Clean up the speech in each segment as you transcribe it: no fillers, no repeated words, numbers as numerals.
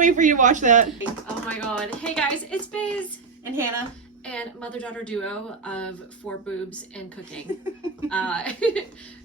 wait for you to watch that. Oh my god. Hey guys, it's Biz And Hannah. and mother-daughter duo of four boobs and cooking.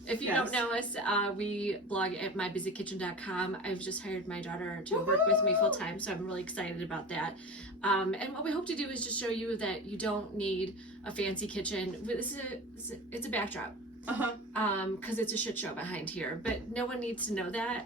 If you don't know us, we blog at mybizykitchen.com. I've just hired my daughter to work with me full time, so I'm really excited about that. And what we hope to do is just show you that you don't need a fancy kitchen. It's a backdrop. Because it's a shit show behind here, but no one needs to know that.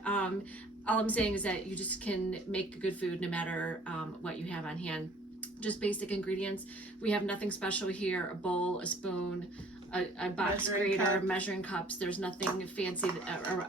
All I'm saying is that you just can make good food no matter what you have on hand. Just basic ingredients. We have nothing special here. A bowl, a spoon, a box grater, measuring cups. There's nothing fancy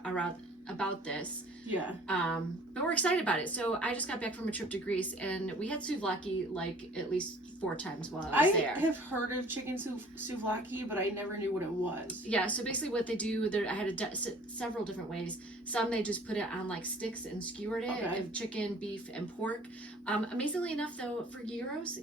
around about this. Yeah. But we're excited about it. So I just got back from a trip to Greece, and we had souvlaki like at least 4 times while I was there. I have heard of chicken souvlaki, but I never knew what it was. Yeah, so basically what they do, I had several different ways. Some they just put it on like sticks and skewered it of chicken, beef, and pork. Amazingly enough, though, for gyros,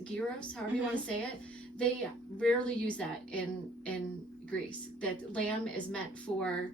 however you want to say it, they rarely use that in Greece. That lamb is meant for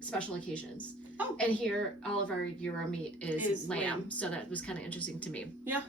special occasions. Oh. And here, all of our gyro meat is lamb, so that was kind of interesting to me. Yeah.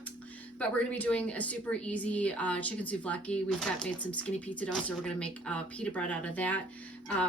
But we're going to be doing a super easy chicken souvlaki. We've made some skinny pizza dough, so we're going to make pita bread out of that.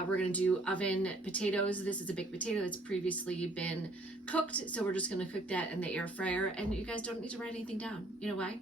We're going to do oven potatoes. This is a baked potato that's previously been cooked, so we're just going to cook that in the air fryer. And you guys don't need to write anything down. You know why?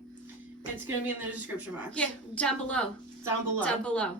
It's going to be in the description box. Yeah, down below. Down below. Down below.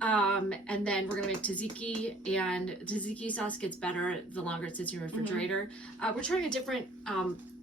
And then we're going to make tzatziki, and tzatziki sauce gets better the longer it sits in your refrigerator. We're trying a different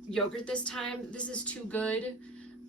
yogurt this time. This is Too Good.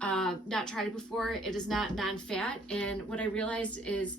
Not tried it before. It is not non-fat, and what I realized is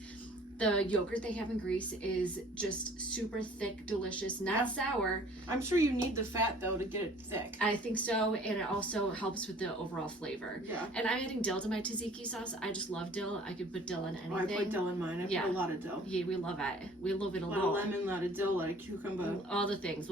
the yogurt they have in Greece is just super thick, delicious, not sour. I'm sure you need the fat though to get it thick. I think so, and it also helps with the overall flavor. Yeah. And I'm adding dill to my tzatziki sauce. I just love dill. I could put dill in anything. Oh, I put dill in mine. I put a lot of dill. Yeah, we love it. We love it a lot. A lot of lemon, a lot of dill, a lot of cucumber. All the things.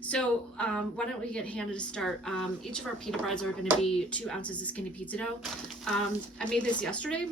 So why don't we get Hannah to start? Each of our pita breads are going to be 2 ounces of skinny pizza dough. I made this yesterday.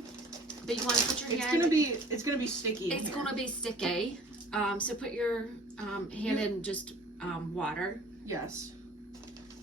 But you want to put your hand. It's gonna be sticky. It's gonna be sticky. So put your hand in just water. Yes.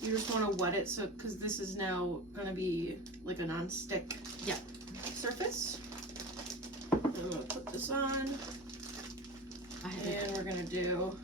You just want to wet it because this is now gonna be like a non-stick. Surface. I'm gonna put this on. And we're gonna do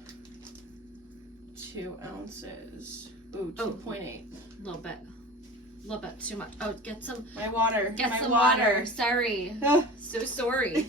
2 ounces. Ooh, 2.8. A little bit too much. Oh, get some. My water. Get some water. Sorry. So sorry.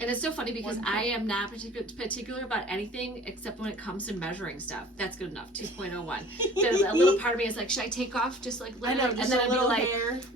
And it's so funny because I am not particular about anything except when it comes to measuring stuff. That's good enough. 2.01. But a little part of me is like, should I take off just like little? And then it'd be like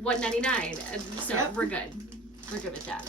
$1.99. And so we're good. We're good with that.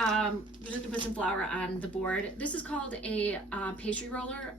We're just gonna put some flour on the board. This is called a pastry roller.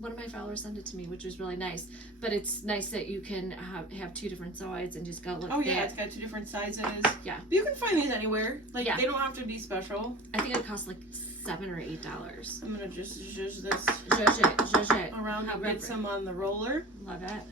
One of my followers sent it to me, which was really nice. But it's nice that you can have 2 different sides and just go look. Oh yeah, it's got 2 different sizes. Yeah, but you can find these anywhere. Like they don't have to be special. I think it costs like $7 or $8. I'm gonna just zhuzh this. Zhuzh it around and get some on the roller. Love it.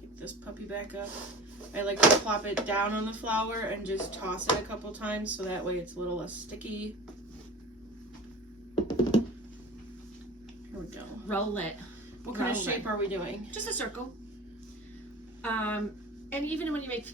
Pick this puppy back up. I like to plop it down on the flour and just toss it a couple times so that way it's a little less sticky. Here we go. Roll it. What kind of shape are we doing? Just a circle. And even when you make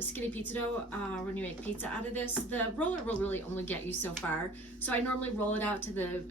skinny pizza dough, when you make pizza out of this, the roller will really only get you so far. So I normally roll it out to the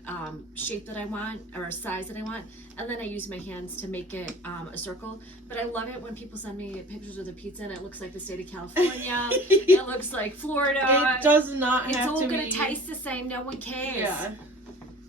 shape that I want or size that I want, and then I use my hands to make it a circle. But I love it when people send me pictures of the pizza and it looks like the state of California. It looks like Florida. It does not have to be. It's all going to taste the same. No one cares. Yeah.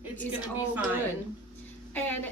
It's going to be fine. Good. And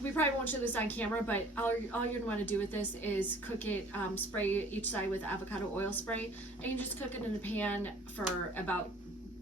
we probably won't show this on camera, but all you're going to want to do with this is cook it, spray each side with avocado oil spray, and you just cook it in a pan for about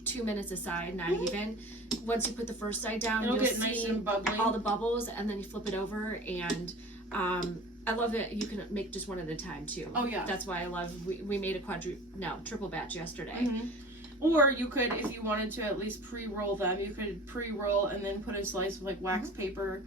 2 minutes a side, not even. Once you put the first side down, you'll get see nice and bubbly. All the bubbles, and then you flip it over, and I love it. You can make just one at a time, too. Oh, yeah. That's why I love, we made a triple batch yesterday. Or you could, if you wanted to at least pre-roll them, you could pre-roll and then put a slice of like wax paper,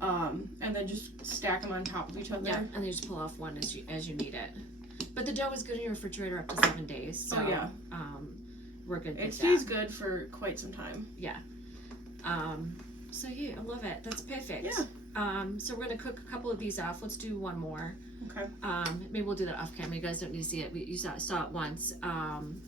and then just stack them on top of each other. Yeah, and then you just pull off one as you need it. But the dough is good in your refrigerator up to 7 days, so we're good. It stays good for quite some time. Yeah. So yeah, I love it. That's perfect. Yeah. So we're gonna cook a couple of these off. Let's do one more. Okay. Maybe we'll do that off camera. You guys don't need to see it. You saw it once.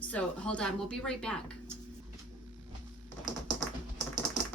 So hold on. We'll be right back.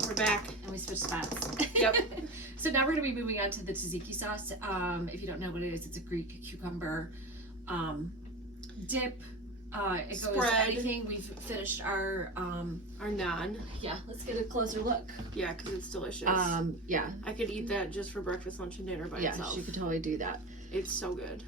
We're back. And we switched spots. Yep. So now we're gonna be moving on to the tzatziki sauce. If you don't know what it is, it's a Greek cucumber dip. It goes Spread. anything. We've finished our naan. Yeah, let's get a closer look. Yeah, because it's delicious. Yeah. I could eat that just for breakfast, lunch, and dinner by itself. Yeah, you could totally do that. It's so good.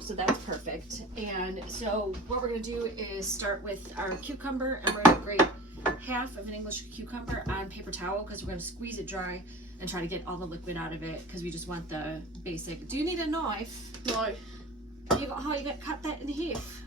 So that's perfect. And so what we're gonna do is start with our cucumber, and we're gonna grate half of an English cucumber on paper towel because we're gonna squeeze it dry and try to get all the liquid out of it because we just want the basic. Do you need a knife? No. You got cut that in half.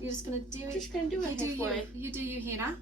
You're just gonna do it. Just gonna do it halfway. You do you, Hannah.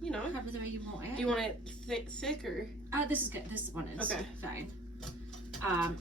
You know. Cover the way you want it. Do you want it thick or? This is good. This one is okay. Fine.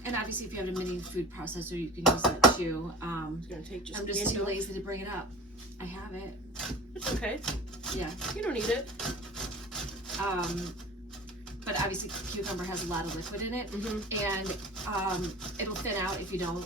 And obviously, if you have a mini food processor, you can use that too. It's gonna take just. I'm just too lazy to bring it up. I have it. It's okay. Yeah. You don't need it. But obviously, cucumber has a lot of liquid in it, and it'll thin out if you don't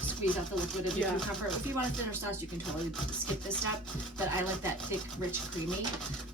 squeeze out the liquid of the cucumber. If you want a thinner sauce, you can totally skip this step, but I like that thick, rich, creamy.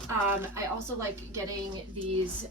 I also like getting these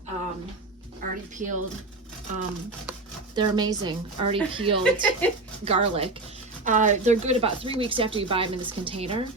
already peeled, they're amazing, already peeled garlic. They're good about 3 weeks after you buy them in this container.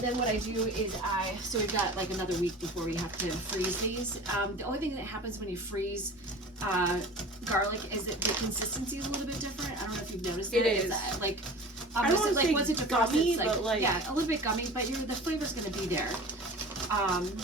Then what I do is so we've got like another week before we have to freeze these. The only thing that happens when you freeze garlic is that the consistency is a little bit different. I don't know if you've noticed it. It is. Like, I don't want to say once it gummy, it's like, but like... Yeah, a little bit gummy, but the flavor's going to be there.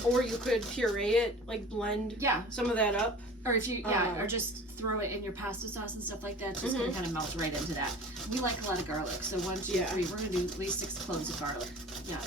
Or you could puree it, like blend some of that up. Or if you, or just throw it in your pasta sauce and stuff like that. It's just going to kind of melt right into that. We like a lot of garlic. So 1, 2, 3. We're going to do at least 6 cloves of garlic. Yeah.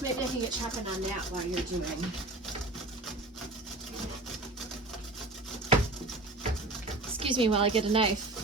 Maybe I can get chopping on that while you're doing. Excuse me while I get a knife.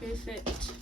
Perfect.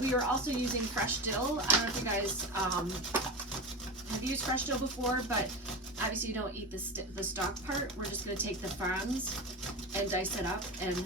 We are also using fresh dill. I don't know if you guys have used fresh dill before, but obviously you don't eat the stalk part. We're just going to take the fronds and dice it up, and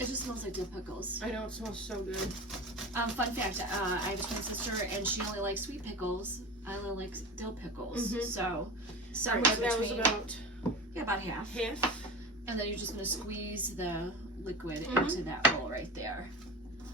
it just smells like dill pickles. I know, it smells so good. Fun fact, I have a twin sister, and she only likes sweet pickles. I only like dill pickles. So somewhere that between, was about half. Half. And then you're just going to squeeze the liquid into that bowl right there.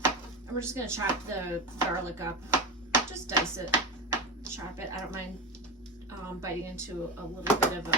And we're just going to chop the garlic up. Just dice it. Chop it. I don't mind biting into a little bit of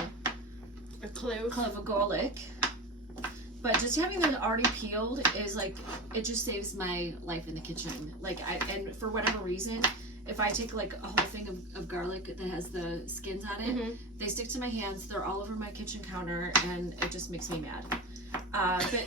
a clove of garlic. But just having them already peeled is like, it just saves my life in the kitchen. Like, and for whatever reason, if I take like a whole thing of garlic that has the skins on it, they stick to my hands, they're all over my kitchen counter, and it just makes me mad. But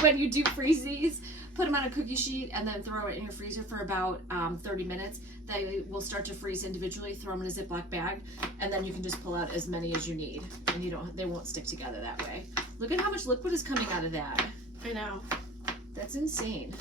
when you do freeze these, put them on a cookie sheet and then throw it in your freezer for about 30 minutes. They will start to freeze individually. Throw them in a Ziploc bag, and then you can just pull out as many as you need, and they won't stick together that way. Look at how much liquid is coming out of that. I know. That's insane.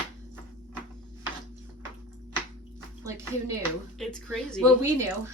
Like, who knew? It's crazy. Well, we knew.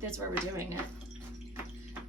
That's why we're doing it.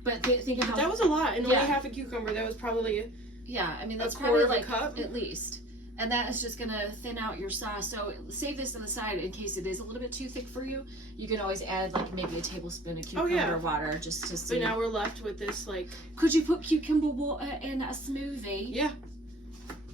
But think of how... That was a lot, and only half a cucumber. That was probably... Yeah, I mean, that's probably like a cup at least. And that is just going to thin out your sauce. So save this on the side in case it is a little bit too thick for you. You can always add like maybe a tablespoon of cucumber water just to see. But now we're left with this like... Could you put cucumber water in a smoothie? Yeah.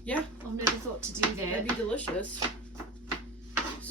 Yeah. I've never thought to do that. That'd be delicious.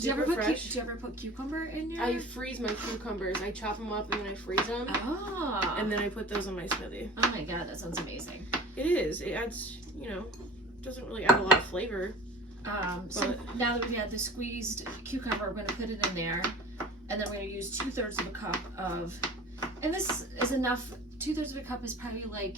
Do you ever put cucumber in your... I freeze my cucumbers. I chop them up and then I freeze them. Oh. And then I put those in my smoothie. Oh my god, that sounds amazing. It is. It adds, doesn't really add a lot of flavor. So now that we've had the squeezed cucumber, we're going to put it in there. And then we're going to use 2/3 of a cup of... And this is enough. 2/3 of a cup is probably like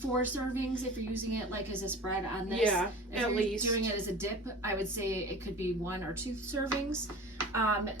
4 servings if you're using it like as a spread on this. Yeah, if at least. Doing it as a dip, I would say it could be 1 or 2 servings.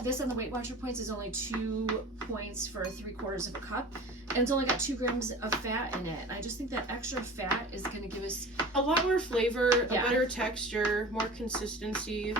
This on the Weight Watcher points is only 2 points for 3/4 of a cup. And it's only got 2 grams of fat in it. And I just think that extra fat is going to give us... a lot more flavor, a better texture, more consistency.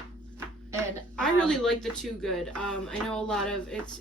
And I really like the Too Good. I know a lot of it's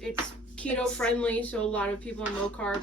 keto friendly, so a lot of people on low carb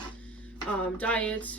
diets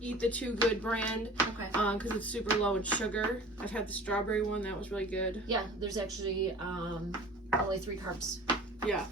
eat the Too Good brand. Okay. Because it's super low in sugar. I've had the strawberry one, that was really good. Yeah, there's actually only 3 carbs. Yeah.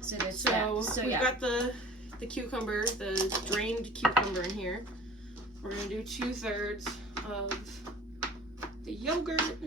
So there's so we've got the cucumber, the drained cucumber in here. We're gonna do 2/3 of the yogurt.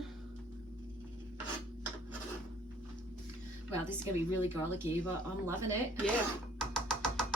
Wow, this is gonna be really garlicky, but I'm loving it. Yeah.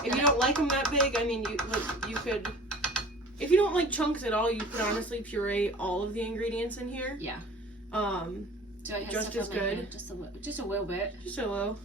If you don't like them that big, I mean, you could. If you don't like chunks at all, you could honestly puree all of the ingredients in here. Yeah. Do I have just as good. Just a little bit. Just a little.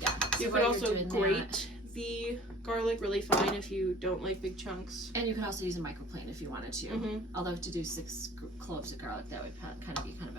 Yeah. So You could also grate the garlic really fine if you don't like big chunks. And you can also use a microplane if you wanted to. Mm-hmm. Although to do 6 cloves of garlic, that would kind of be kind of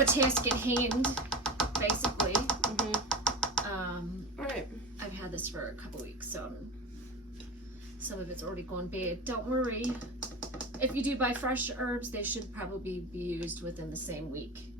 a task at hand, basically. All right. I've had this for a couple weeks, so some of it's already gone bad. Don't worry. If you do buy fresh herbs, they should probably be used within the same week.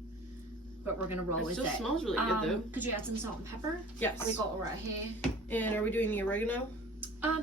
But we're gonna roll with it. It still smells really good though. Could you add some salt and pepper? Yes. We got it right here. And are we doing the oregano?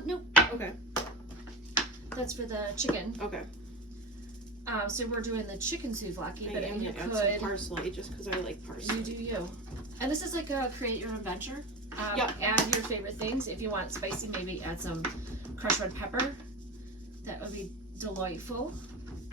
Nope. Okay. That's for the chicken. Okay. So we're doing the chicken souvlaki, but I'm you gonna add could some parsley just because I like parsley. you do you. And this is like a create your own adventure. Yeah. Add your favorite things. If you want spicy, maybe add some crushed red pepper. That would be delightful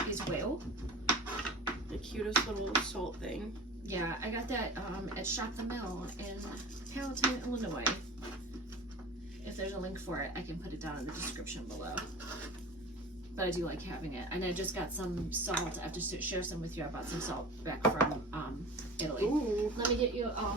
as well. The cutest little salt thing. Yeah, I got that at Shop the Mill in Palatine, Illinois. If there's a link for it, I can put it down in the description below. But I do like having it. And I just got some salt. I have to share some with you. I bought some salt back from Italy. Ooh. Let me get you a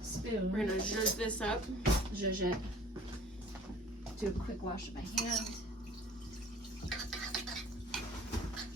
spoon. We're gonna zhuzh this up. Zhuzh it. Do a quick wash of my hand.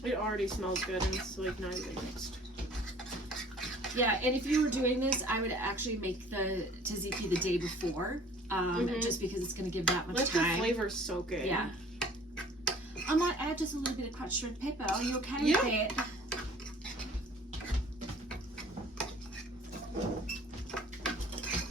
It already smells good and it's like not even mixed. Yeah, and if you were doing this, I would actually make the tzatziki the day before, just because it's going to give that much time. Let the flavors soak in. Yeah. I might add just a little bit of crushed red pepper. Are you okay with that?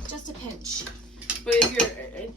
Just a pinch. But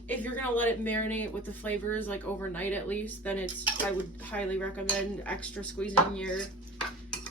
if you're gonna let it marinate with the flavors like overnight at least, then I would highly recommend extra squeezing your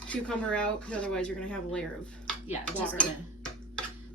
cucumber out because otherwise you're gonna have a layer of water.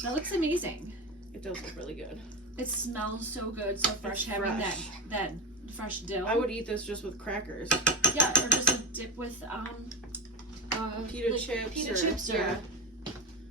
That looks amazing. It does look really good. It smells so good, so fresh. It's Having fresh. that fresh dill. I would eat this just with crackers. Yeah, or just a dip with pita chips. Pita chips. Yeah.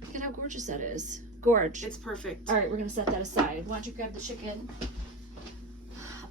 Look at how gorgeous that is. Gorge. It's perfect. All right, we're gonna set that aside. Why don't you grab the chicken?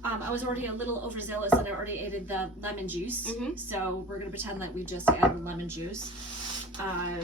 I was already a little overzealous and I already added the lemon juice. So we're gonna pretend that we just added lemon juice.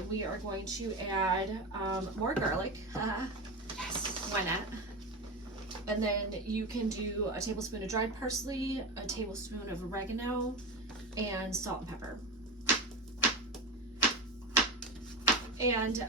We are going to add more garlic. Yes. Why not? And then you can do a tablespoon of dried parsley, a tablespoon of oregano, and salt and pepper. And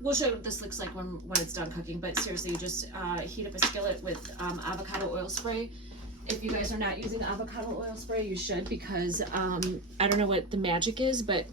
we'll show you what this looks like when it's done cooking, but seriously, you just heat up a skillet with avocado oil spray. If you guys are not using avocado oil spray, you should, because I don't know what the magic is, but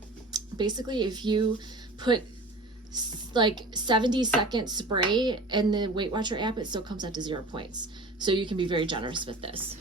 basically if you put like 70-second spray in the Weight Watcher app, it still comes out to 0 points. So you can be very generous with this.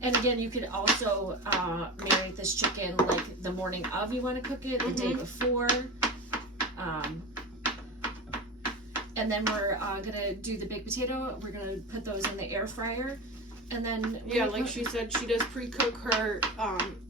And again, you could also marinate this chicken like the morning of you want to cook it, the day before. And then we're gonna do the baked potato. We're gonna put those in the air fryer. And then like she said, she does pre-cook her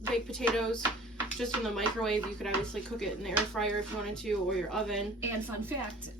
baked potatoes just in the microwave. You could obviously cook it in the air fryer if you wanted to, or your oven. And fun fact,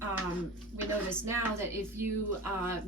we notice now that if you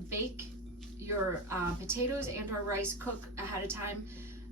bake your potatoes and or rice, cook ahead of time,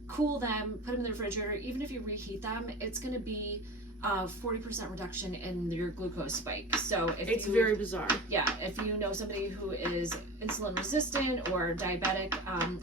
cool them, put them in the refrigerator, even if you reheat them, it's going to be 40% reduction in your glucose spike. So if it's very bizarre. Yeah, if you know somebody who is insulin resistant or diabetic,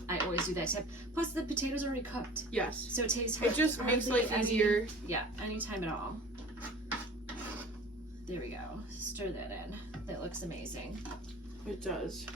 I always do that tip. Plus the potatoes are already cooked. Yes. So it takes it just makes life easier. Yeah, anytime at all. There we go. Stir that in. That looks amazing. It does.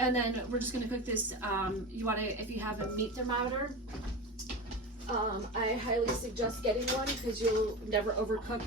And then we're just gonna cook this. You want to, if you have a meat thermometer, I highly suggest getting one because you'll never overcook.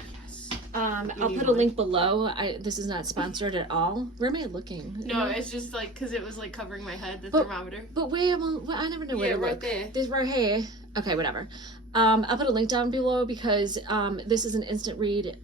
I'll need put a one. link below. This is not sponsored at all. Where am I looking? No, it's just like because it was like covering my head, the But- thermometer. But wait, I never know where to right look. there. This right here. Okay, whatever. I'll put a link down below because this is an instant read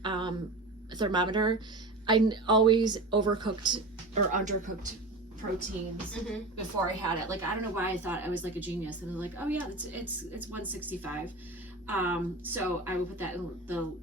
thermometer. I always overcooked or undercooked proteins before I had it. Like, I don't know why I thought I was like a genius, and I'm like, oh yeah, it's 165. So I will put that in the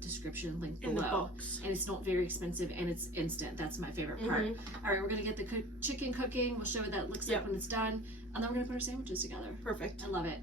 description link below. In the box. And it's not very expensive, and it's instant. That's my favorite part. All right, we're gonna get the chicken cooking. We'll show you what that looks like when it's done, and then we're gonna put our sandwiches together. Perfect. I love it.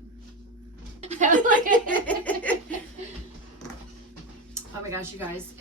Oh my gosh, you guys!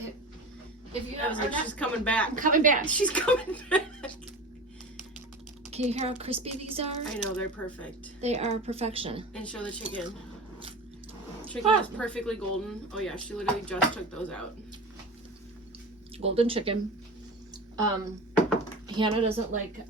If you I was like, she's coming back. I'm coming back. She's coming back. Can you hear how crispy these are? I know, they're perfect. They are perfection. And show the chicken. Chicken is perfectly golden. Oh yeah, she literally just took those out. Golden chicken. Hannah doesn't like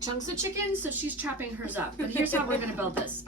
chunks of chicken, so she's chopping hers up. But here's how we're gonna build this.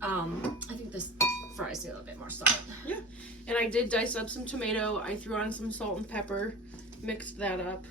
I think this fries need a little bit more salt. Yeah. And I did dice up some tomato. I threw on some salt and pepper, mixed that up.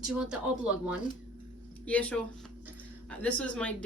Do you want the oblong one? Yeah, sure. This was my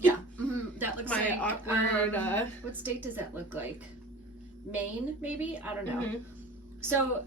Yeah. That looks my like awkward. what state does that look like? Maine, maybe? I don't know. So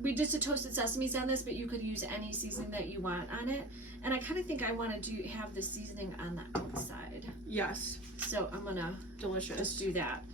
we just did toasted sesames on this, but you could use any seasoning that you want on it. And I kind of think I want to have the seasoning on the outside. Yes. So I'm gonna Delicious. just do that.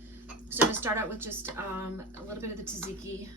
So I'm gonna start out with just a little bit of the tzatziki.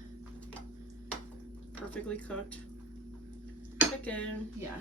Perfectly cooked chicken. Yeah.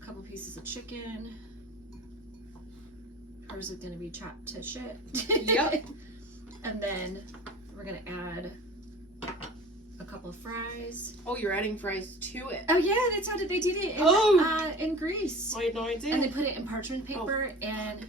A couple pieces of chicken. Hers is gonna be chopped to shit. Yep. And then we're gonna add a couple of fries. Oh, you're adding fries to it. Oh yeah, that's how they did it in Greece. I had no idea. And they put it in parchment paper, and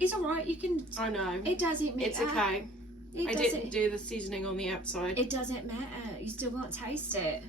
it's alright. You can. I know. It doesn't matter. It's okay. I didn't doesn't. do the seasoning on the outside. It doesn't matter. You still won't taste it.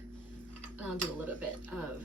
I'll do a little bit of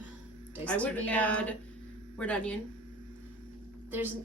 diced I would tomato. add red onion. There's.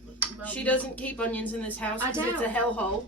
She doesn't keep onions in this house because it's a hellhole.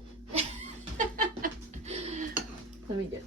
Let me get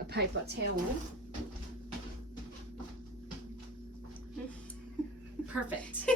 a paper towel. Perfect.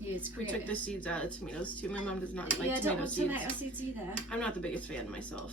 Yeah, it's We great. took the seeds out of tomatoes too. My mom does not like I don't tomato want seeds. tomato seeds either. I'm not the biggest fan myself.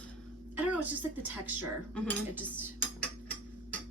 I don't know. It's just like the texture. Mhm. It just.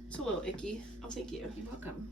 It's a little icky. Oh, thank you. You're welcome.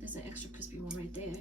There's an extra crispy one right there.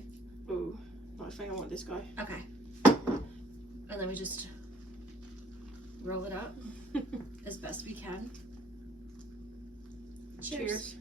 Ooh, I think I want this guy. Okay. And then we just roll it up as best we can. Cheers.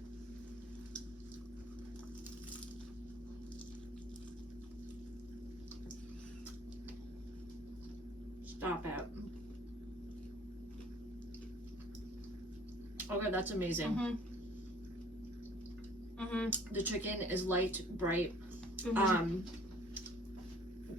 Stop it. Okay, that's amazing. The chicken is light, bright.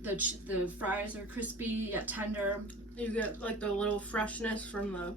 The fries are crispy yet tender. You get like the little freshness from the.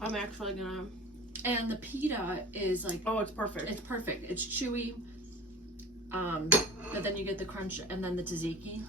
I'm actually gonna. And the pita is like. Oh, it's perfect. It's perfect. It's chewy. But then you get the crunch and then the tzatziki.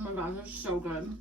Oh my god, that's so good.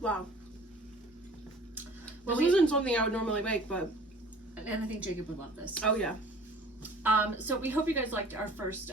Wow. Well, This isn't something I would normally make, but. And I think Jacob would love this. Oh yeah. So we hope you guys liked our first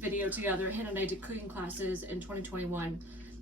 video together. Hannah and I did cooking classes in 2021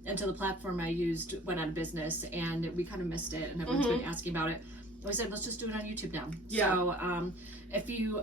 until the platform I used went out of business, and we kind of missed it, and everyone's been asking about it. We said, let's just do it on YouTube now. Yeah. So if you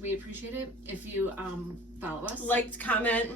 we appreciate it if you follow us, Like, comment,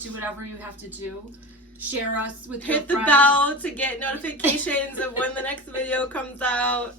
do whatever you have to do. Share us with hit the your friends. bell to get notifications of when the next video comes out.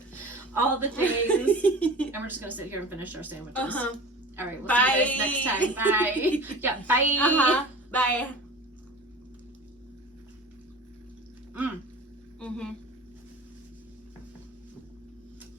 All the things. And we're just gonna sit here and finish our sandwiches. All right, we'll see you guys next time. Bye. Yeah, bye. Bye.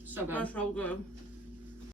So good. That's so good.